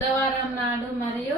బుధవారం నాడు మరియు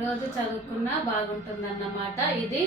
రోజు చదువుకున్నా బాగుంటుందన్నమాట. ఇది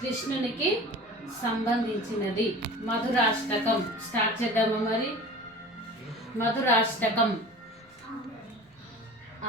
కృష్ణునికి సంబంధించినది. మధురాష్టకం స్టార్ట్ చేద్దామా మరి? మధురాష్టకం.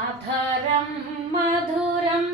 అధరం మధురం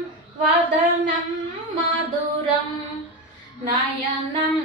వదనం మధురం నయనం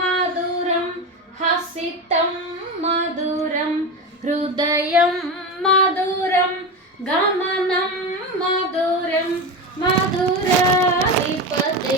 మధురం హసితం మధురం హృదయం మధురం గమనం మధురం మధురాధిపతే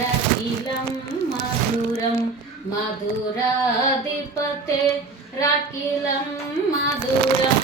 రకిలం మధురం మధురాధిపతే రకిలం మధురం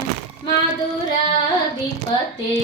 మధురాధిపతే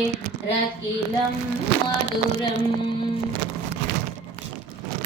రకిలం మధురం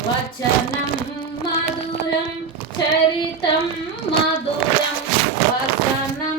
వచనం మధురం చరితం మధురం వచనం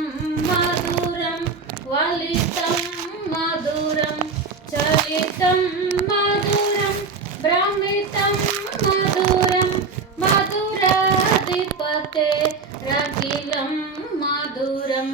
మధురం వలితం మధురం చలితం మధురం భ్రమితం మధురం మధురాధిపతే రకిలం మధురం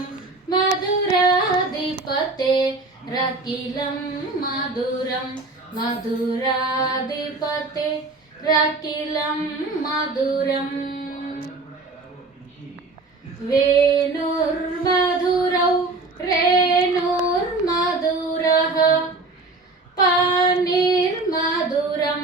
మధురాధిపతే రకిలం మధురం మధురాధిపతే రకిలం మధురం వేణుర్మధురౌ రేణుర్మధురః పాణిర్మధురం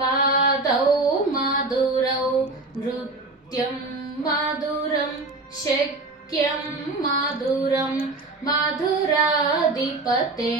పాదౌ మధురౌ నృత్యం మధురం శక్యం మధురం మధురాధిపతే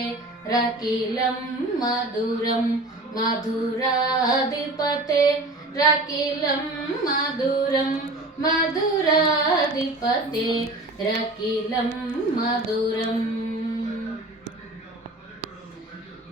రకిలం మధురం మధురాధిపతే రకిలం మధురం మధురాధిపతే రకిలం మధురం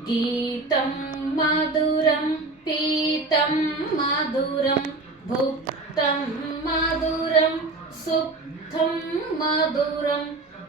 గీతం మధురం పీతం మధురం భుక్తం మధురం సుప్తం మధురం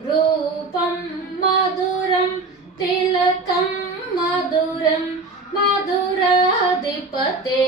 రూపం మధురం తిలకం మధురం మధురాధిపతే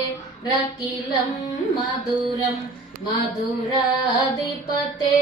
రకిలం మధురం మధురాధిపతే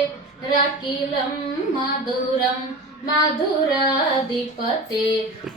రకిలం మధురం మధురాధిపతే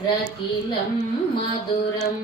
రకిలం మధురం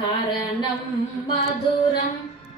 కారణం మధురం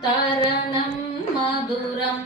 తరణం మధురం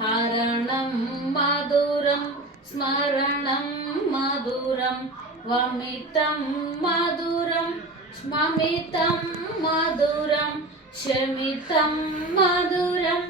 హరణం మధురం స్మరణం మధురం వమితం మధురం స్మమితం మధురం శమితం మధురం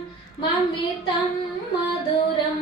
మమితం మధురం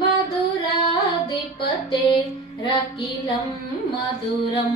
మధురాధిపతే రకిలం మధురం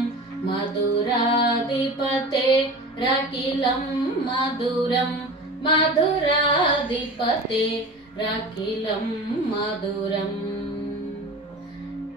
మధురాధిపతే రకిలం మధురం మధురాధిపతే రకిలం మధురం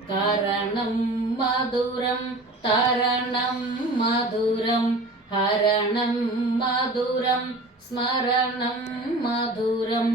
కారణం మధురం తరణం మధురం హరణం మధురం స్మరణం మధురం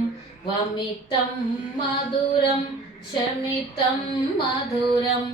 వమితం మధురం శమితం మధురం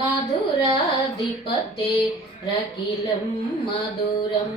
మధురాధిపతే రకిలం మధురం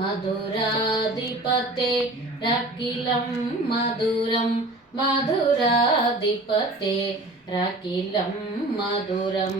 మధురాధిపతే రకిలం మధురం మధురాధిపతే రకిలం మధురం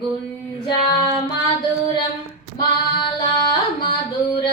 గుంజా మధురం మాలా మధుర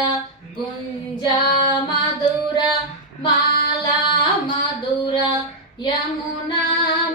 గుంజా మధుర మాలా మధుర యమునా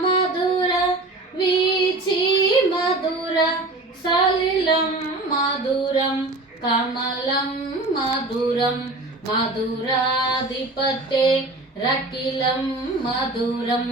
మధుర వీచి మధుర సలిలం మధురం కమలం మధురం మధురాధిపతే రకిలం మధురం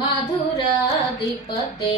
మధురాధిపతే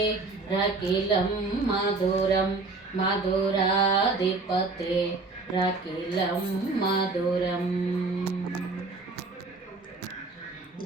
రకిలం మధురం మధురాధిపతే రకిలం మధురం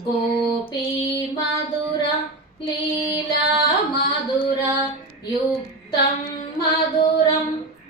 గోపీ మధుర లీలా మధుర యుక్తం మధురం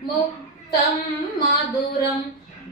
ముక్తం మధురం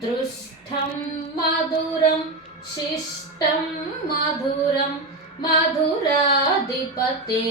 దృష్టం మధురం శిష్టం మధురం మధురాధిపతే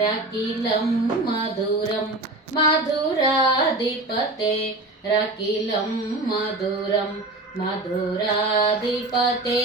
రకిలం మధురం మధురాధిపతే రకిలం మధురం మధురాధిపతే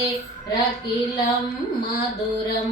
రకిలం మధురం।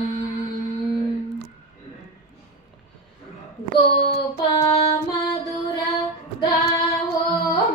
गोपा मधुरा गावो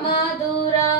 मधुरा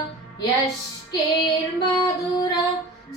यष्किर्मधुरा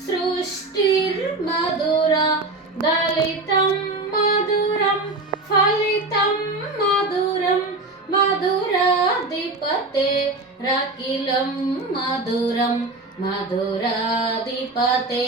सृष्टिर्मधुरा दलितं मधुरं फलितं मधुरं मधुराधिपते रकिलं मधुरं मधुराधिपते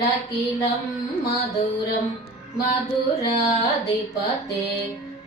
रकिलं मधुरं मधुराधिपते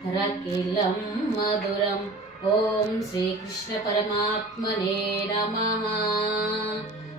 रकिलं मधुरम्। ॐ श्रीकृष्ण परमात्मने नमः।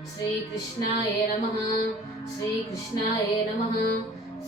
श्रीकृष्णाय नमः। श्रीकृष्णाय नमः।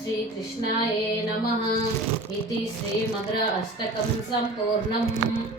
श्रीकृष्णाय नमः इति श्रीमधुर अष्टकं सम्पूर्णम्।